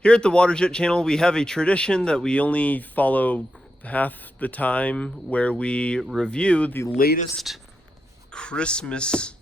Here at the Waterjet Channel, we have a tradition that we only follow half the time, where we review the latest Christmas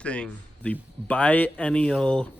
thing. The biennial,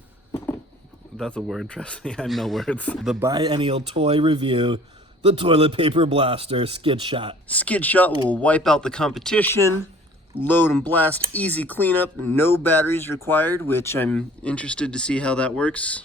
that's a word, trust me, I know words. The biennial toy review, the toilet paper blaster skid shot. Skid shot will wipe out the competition, load and blast, easy cleanup, no batteries required, which I'm interested to see how that works.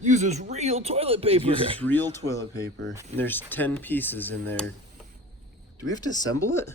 Uses real toilet paper. Uses real toilet paper. There's 10 pieces in there. Do we have to assemble it?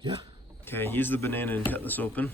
Yeah. Okay, use the banana and cut this open.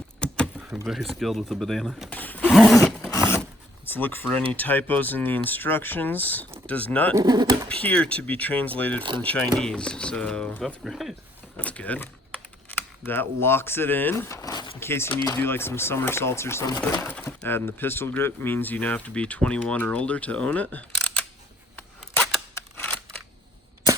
I'm very skilled with the banana. Let's look for any typos in the instructions. Does not appear to be translated from Chinese, so That's great. that's good. That locks it in case you need to do like some somersaults or something. Adding the pistol grip means you now have to be 21 or older to own it.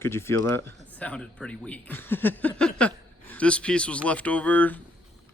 Could you feel that? That sounded pretty weak. This piece was left over.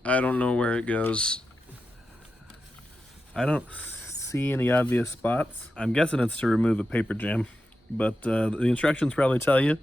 I don't know where it goes. I don't see any obvious spots. I'm guessing it's to remove a paper jam, but the instructions probably tell you,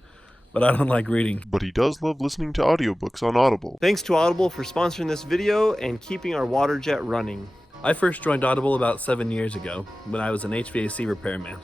but I don't like reading. But he does love listening to audiobooks on Audible. Thanks to Audible for sponsoring this video and keeping our Waterjet running. I first joined Audible about 7 years ago when I was an HVAC repairman.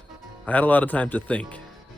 I had a lot of time to think,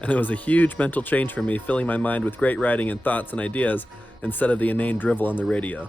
and it was a huge mental change for me, filling my mind with great writing and thoughts and ideas instead of the inane drivel on the radio.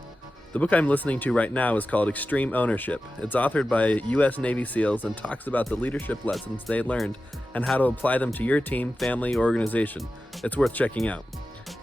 The book I'm listening to right now is called Extreme Ownership. It's authored by U.S. Navy SEALs and talks about the leadership lessons they learned and how to apply them to your team, family, or organization. It's worth checking out.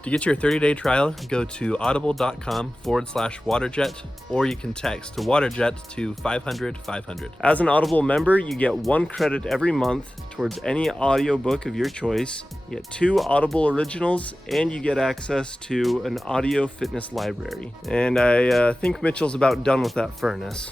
To get your 30-day trial, go to audible.com/waterjet, or you can text to Waterjet to 500-500. As an Audible member, you get 1 credit every month towards any audiobook of your choice. You get 2 Audible originals, and you get access to an audio fitness library. And I think Mitchell's about done with that furnace.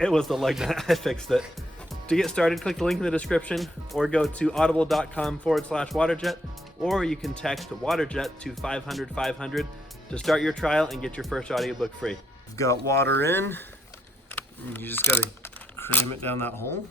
It was the leg that I fixed it. To get started, click the link in the description or go to audible.com/waterjet, or you can text Waterjet to 500-500 to start your trial and get your first audiobook free. We've got water in. You just gotta cram it down that hole.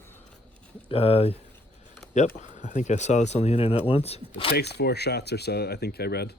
Yep. I think I saw this on the internet once. It takes 4 shots or so, I think I heard.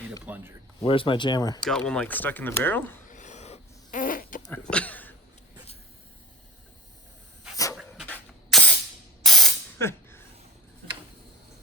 Need a plunger. Where's my jammer? Got one like stuck in the barrel.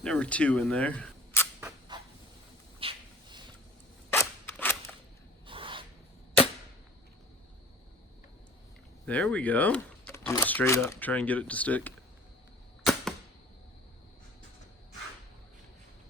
There were 2 in there. There we go. Do it straight up, try and get it to stick.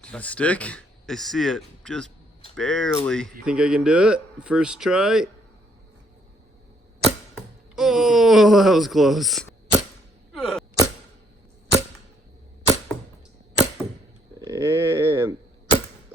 Did it stick? I see it, just barely. Think I can do it? First try. Oh, that was close. And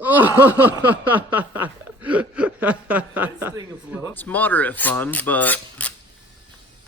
oh. It's moderate fun, but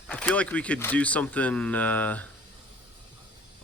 I feel like we could do something a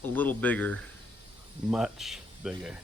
little bigger. Much bigger.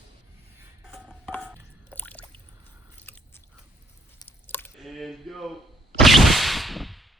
And go.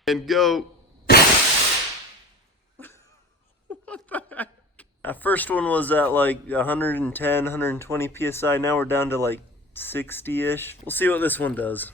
And go. What the heck? That first one was at like 110, 120 PSI. Now we're down to like 60-ish. We'll see what this one does.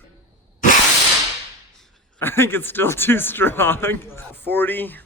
I think it's still too strong. 40.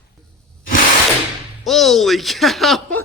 Holy cow!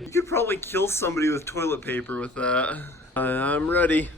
You could probably kill somebody with toilet paper with that. I'm ready.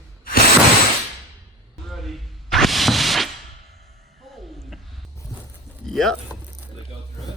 Ready. Yep.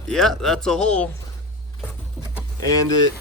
Yeah, that's a hole. And it.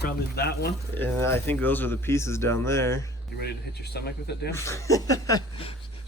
Probably that one. Yeah, I think those are the pieces down there. You ready to hit your stomach with it, Dan?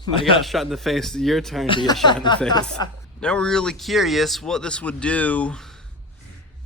I got shot in the face. Your turn to get shot in the face. Now we're really curious what this would do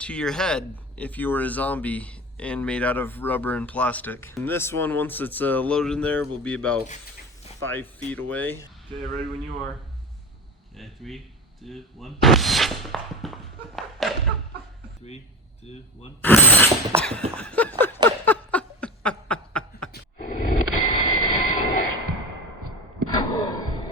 to your head if you were a zombie and made out of rubber and plastic. And this one, once it's loaded in there, will be about 5 feet away. Okay, ready when you are. Okay, 3, 2, 1. 3, 2, 1.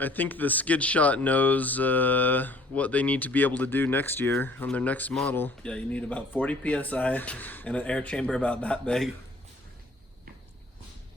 I think the skid shot knows what they need to be able to do next year on their next model. Yeah, you need about 40 psi and an air chamber about that big.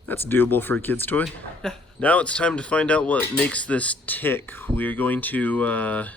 That's doable for a kid's toy. Yeah. Now it's time to find out what makes this tick. We're going to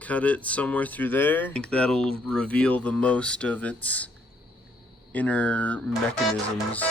cut it somewhere through there. I think that'll reveal the most of its inner mechanisms.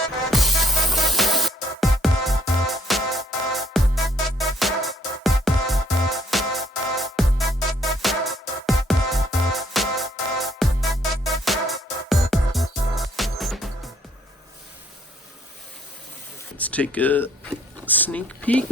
Let's take a sneak peek.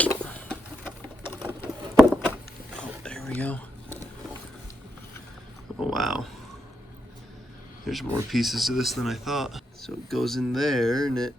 Oh, there we go. Oh, wow. There's more pieces to this than I thought. So it goes in there and it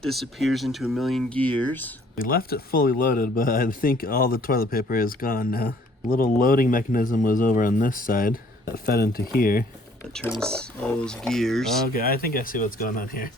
disappears into a million gears. We left it fully loaded, but I think all the toilet paper is gone now. The little loading mechanism was over on this side that fed into here. That turns all those gears. Okay, I think I see what's going on here.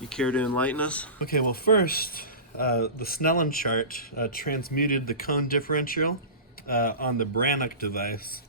You care to enlighten us? Okay, well first, the Snellen chart transmuted the cone differential on the Brannock device.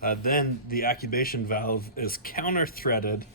Then the accubation valve is counter-threaded,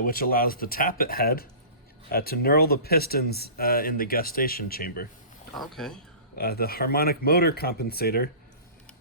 which allows the tappet head to knurl the pistons in the gestation chamber. Okay. The harmonic motor compensator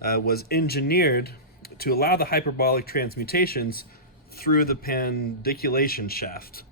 was engineered to allow the hyperbolic transmutations through the pandiculation shaft.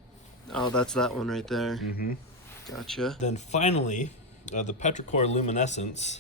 Oh, that's that one right there. Mm-hmm. Gotcha. Then finally, the petrichor luminescence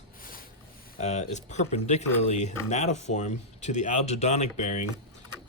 is perpendicularly natiform to the algedonic bearing,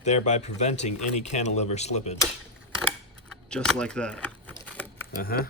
thereby preventing any cantilever slippage. Just like that. Uh-huh.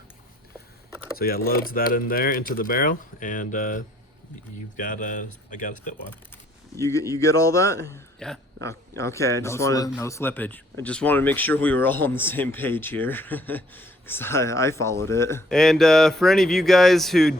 So yeah, loads that in there into the barrel, and you've got I got a Spitball. You get all that? Yeah. Oh, okay. No slippage. I just wanted to make sure we were all on the same page here, because I followed it. And for any of you guys who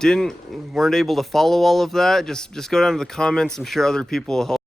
weren't able to follow all of that, just go down to the comments. I'm sure other people will help.